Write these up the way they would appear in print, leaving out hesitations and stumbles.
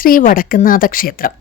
ശ്രീ വടക്കുംനാഥ ക്ഷേത്രം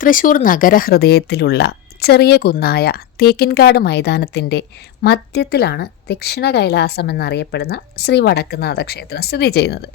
തൃശൂർ നഗരഹൃദയത്തിലുള്ള ചെറിയ കുന്നായ തേക്കിൻകാട് മൈതാനത്തിൻ്റെ മധ്യത്തിലാണ് ദക്ഷിണ കൈലാസം എന്നറിയപ്പെടുന്ന ശ്രീ വടക്കുംനാഥ ക്ഷേത്രം സ്ഥിതി ചെയ്യുന്നത്.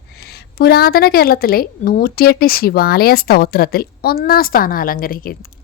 പുരാതന കേരളത്തിലെ 108 ശിവാലയ സ്തോത്രത്തിൽ ഒന്നാം സ്ഥാനം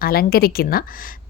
അലങ്കരിക്കുന്ന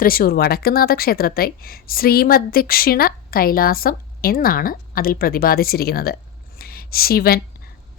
തൃശൂർ വടക്കുംനാഥ ക്ഷേത്രത്തെ ശ്രീമദ്ദക്ഷിണ കൈലാസം എന്നാണ് അതിൽ പ്രതിപാദിച്ചിരിക്കുന്നത്. ശിവൻ,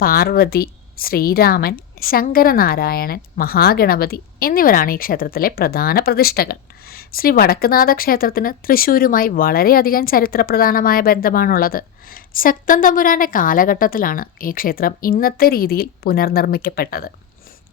പാർവതി, ശ്രീരാമൻ, ശങ്കരനാരായണൻ, മഹാഗണപതി എന്നിവരാണ് ഈ ക്ഷേത്രത്തിലെ പ്രധാന പ്രതിഷ്ഠകൾ. ശ്രീ വടക്കുംനാഥ ക്ഷേത്രത്തിന് തൃശ്ശൂരുമായി വളരെയധികം ചരിത്രപ്രധാനമായ ബന്ധമാണുള്ളത്. ശക്തൻ തമ്പുരാൻ്റെ കാലഘട്ടത്തിലാണ് ഈ ക്ഷേത്രം ഇന്നത്തെ രീതിയിൽ പുനർനിർമ്മിക്കപ്പെട്ടത്.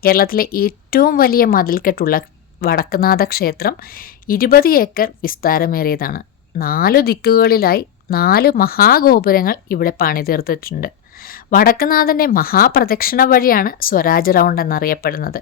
കേരളത്തിലെ ഏറ്റവും വലിയ മതിൽക്കെട്ടുള്ള വടക്കുംനാഥ ക്ഷേത്രം 20 ഏക്കർ വിസ്താരമേറിയതാണ്. 4 ദിക്കുകളിലായി 4 മഹാഗോപുരങ്ങൾ ഇവിടെ പണിതീർത്തിട്ടുണ്ട്. വടക്കുംനാഥൻ്റെ മഹാപ്രദക്ഷിണ വഴിയാണ് സ്വരാജ് റൗണ്ട് എന്നറിയപ്പെടുന്നത്.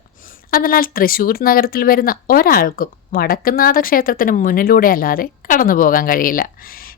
അതിനാൽ തൃശ്ശൂർ നഗരത്തിൽ വരുന്ന ഒരാൾക്കും വടക്കുംനാഥ ക്ഷേത്രത്തിന് മുന്നിലൂടെ അല്ലാതെ കടന്നു പോകാൻ കഴിയില്ല.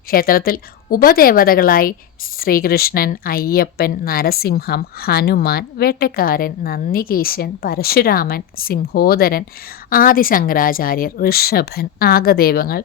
ക്ഷേത്രത്തിൽ ഉപദേവതകളായി ശ്രീകൃഷ്ണൻ, അയ്യപ്പൻ, നരസിംഹം, ഹനുമാൻ, വേട്ടക്കാരൻ, നന്ദികേശൻ, പരശുരാമൻ, സിംഹോദരൻ, ആദിശങ്കരാചാര്യർ, ഋഷഭൻ, നാഗദേവങ്ങൾ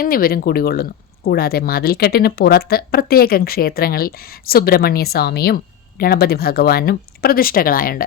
എന്നിവരും കുടികൊള്ളുന്നു. കൂടാതെ മതിൽക്കെട്ടിന് പുറത്ത് പ്രത്യേകം ക്ഷേത്രങ്ങളിൽ സുബ്രഹ്മണ്യ സ്വാമിയും ഗണപതി ഭഗവാനും പ്രതിഷ്ഠകളായുണ്ട്.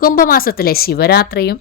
കുംഭമാസത്തിലെ ശിവരാത്രിയും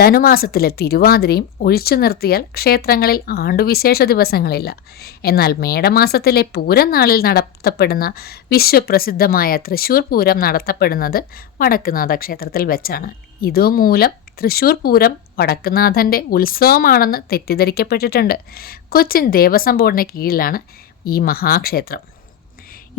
ധനുമാസത്തിലെ തിരുവാതിരയും ഒഴിച്ചു നിർത്തിയാൽ ക്ഷേത്രങ്ങളിൽ ആണ്ടുവിശേഷ ദിവസങ്ങളില്ല. എന്നാൽ മേടമാസത്തിലെ പൂരം നാളിൽ നടത്തപ്പെടുന്ന വിശ്വപ്രസിദ്ധമായ തൃശ്ശൂർ പൂരം നടത്തപ്പെടുന്നത് വടക്കുംനാഥ ക്ഷേത്രത്തിൽ വെച്ചാണ്. ഇതുമൂലം തൃശ്ശൂർ പൂരം വടക്കുംനാഥൻ്റെ ഉത്സവമാണെന്ന് തെറ്റിദ്ധരിക്കപ്പെട്ടിട്ടുണ്ട്. കൊച്ചിൻ ദേവസ്വം ബോർഡിന് കീഴിലാണ് ഈ മഹാക്ഷേത്രം.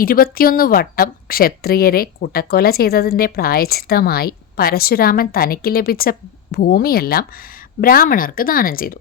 21 വട്ടം ക്ഷത്രിയരെ കൂട്ടക്കൊല ചെയ്തതിൻ്റെ പ്രായശ്ചിത്തമായി പരശുരാമൻ തനിക്ക് ലഭിച്ച ഭൂമിയെല്ലാം ബ്രാഹ്മണർക്ക് ദാനം ചെയ്തു.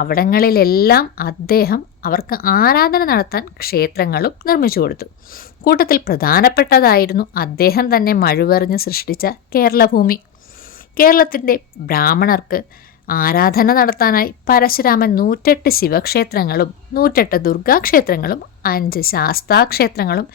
അവിടങ്ങളിലെല്ലാം അദ്ദേഹം അവർക്ക് ആരാധന നടത്താൻ ക്ഷേത്രങ്ങളും നിർമ്മിച്ചു കൊടുത്തു. കൂട്ടത്തിൽ പ്രധാനപ്പെട്ടതായിരുന്നു അദ്ദേഹം തന്നെ മഴുവെറിഞ്ഞ് സൃഷ്ടിച്ച കേരളഭൂമി. കേരളത്തിൻ്റെ ബ്രാഹ്മണർക്ക് ആരാധന നടത്താനായി പരശുരാമൻ 108 ശിവക്ഷേത്രങ്ങളും 108 ദുർഗാക്ഷേത്രങ്ങളും 5 ശാസ്താക്ഷേത്രങ്ങളും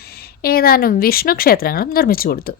ഏതാനും വിഷ്ണു ക്ഷേത്രങ്ങളും നിർമ്മിച്ചു കൊടുത്തു.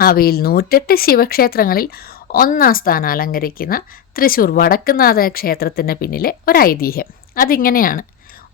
അവയിൽ 108 ശിവക്ഷേത്രങ്ങളിൽ ഒന്നാം സ്ഥാനം അലങ്കരിക്കുന്ന തൃശ്ശൂർ വടക്കുംനാഥ ക്ഷേത്രത്തിന് പിന്നിലെ ഒരു ഐതിഹ്യം അതിങ്ങനെയാണ്.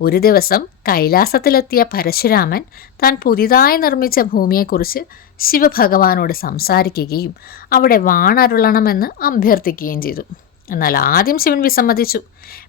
ഒരു ദിവസം കൈലാസത്തിലെത്തിയ പരശുരാമൻ താൻ പുതിയതായി നിർമ്മിച്ച ഭൂമിയെക്കുറിച്ച് ശിവഭഗവാനോട് സംസാരിക്കുകയും അവിടെ വാണരുളണമെന്ന് അഭ്യർത്ഥിക്കുകയും ചെയ്തു. എന്നാൽ ആദ്യം ശിവൻ വിസമ്മതിച്ചു.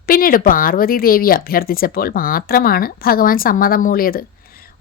പിന്നീട് പാർവതി ദേവി അഭ്യർത്ഥിച്ചപ്പോൾ മാത്രമാണ് ഭഗവാൻ സമ്മതം മൂളിയത്.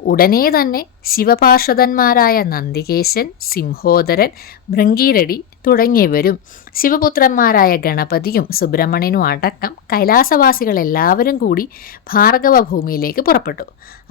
ഉടനെ തന്നെ ശിവപാർഷദന്മാരായ നന്ദികേശൻ, സിംഹോദരൻ, ഭൃംഗീരടി തുടങ്ങിയവരും ശിവപുത്രന്മാരായ ഗണപതിയും സുബ്രഹ്മണ്യനും അടക്കം കൈലാസവാസികളെല്ലാവരും കൂടി ഭാർഗവഭൂമിയിലേക്ക് പുറപ്പെട്ടു.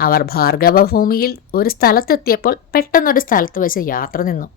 അവർ ഭാർഗവഭൂമിയിൽ ഒരു സ്ഥലത്തെത്തിയപ്പോൾ പെട്ടെന്നൊരു സ്ഥലത്ത് വെച്ച് യാത്ര നിന്നു.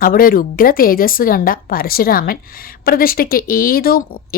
അവിടെ ഒരു ഉഗ്ര തേജസ് കണ്ട പരശുരാമൻ പ്രതിഷ്ഠയ്ക്ക്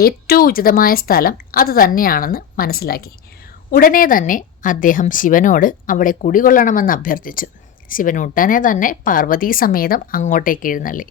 ഏറ്റവും ഉചിതമായ സ്ഥലം അത് തന്നെയാണെന്ന് മനസ്സിലാക്കി. ഉടനെ തന്നെ അദ്ദേഹം ശിവനോട് അവിടെ കുടികൊള്ളണമെന്ന് അഭ്യർത്ഥിച്ചു. ശിവൻ ഉടനെ തന്നെ പാർവതീ സമേതം അങ്ങോട്ടേക്ക് എഴുന്നള്ളി.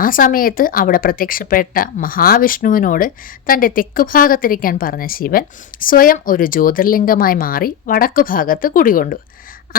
ആ സമയത്ത് അവിടെ പ്രത്യക്ഷപ്പെട്ട മഹാവിഷ്ണുവിനോട് തൻ്റെ തെക്കുഭാഗത്തിരിക്കാൻ പറഞ്ഞ ശിവൻ സ്വയം ഒരു ജ്യോതിർലിംഗമായി മാറി വടക്കുഭാഗത്ത് കുടികൊണ്ടു.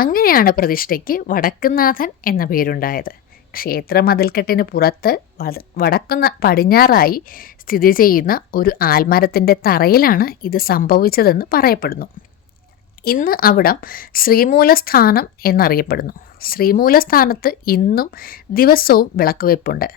അങ്ങനെയാണ് പ്രതിഷ്ഠയ്ക്ക് വടക്കുംനാഥൻ എന്ന പേരുണ്ടായത്. ക്ഷേത്ര മതിൽക്കെട്ടിന് പുറത്ത് പടിഞ്ഞാറായി സ്ഥിതി ചെയ്യുന്ന ഒരു ആൽമരത്തിൻ്റെ തറയിലാണ് ഇത് സംഭവിച്ചതെന്ന് പറയപ്പെടുന്നു. ഇന്ന് അവിടം ശ്രീമൂലസ്ഥാനം എന്നറിയപ്പെടുന്നു. ശ്രീമൂലസ്ഥാനത്ത് ഇന്നും ദിവസവും വിളക്കുവെപ്പുണ്ട്.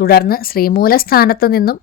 തുടർന്ന് ശ്രീമൂലസ്ഥാനത്ത് നിന്നും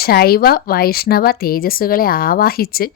ശൈവ വൈഷ്ണവ തേജസ്സുകളെ ആവാഹിച്ച്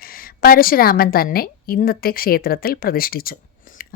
പരശുരാമൻ തന്നെ ഇന്നത്തെ ക്ഷേത്രത്തിൽ പ്രതിഷ്ഠിച്ചു.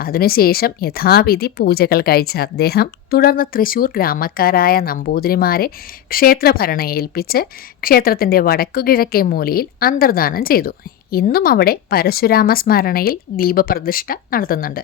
അതിനുശേഷം യഥാവിധി പൂജകൾ കഴിച്ച അദ്ദേഹം തുടർന്ന് തൃശ്ശൂർ ഗ്രാമക്കാരായ നമ്പൂതിരിമാരെ ക്ഷേത്രഭരണം ഏൽപ്പിച്ച് ക്ഷേത്രത്തിൻ്റെ വടക്കുകിഴക്കേ മൂലയിൽ അന്തർദാനം ചെയ്തു. ഇന്നും അവിടെ പരശുരാമ സ്മരണയിൽ ദീപപ്രതിഷ്ഠ നടത്തുന്നുണ്ട്.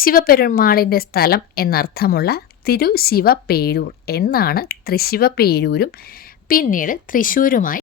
ശിവപെരുമാളിൻ്റെ സ്ഥലം എന്നർത്ഥമുള്ള തിരുശിവപേരൂർ എന്നാണ് തൃശിവപേരൂരും പിന്നീട് തൃശ്ശൂരുമായി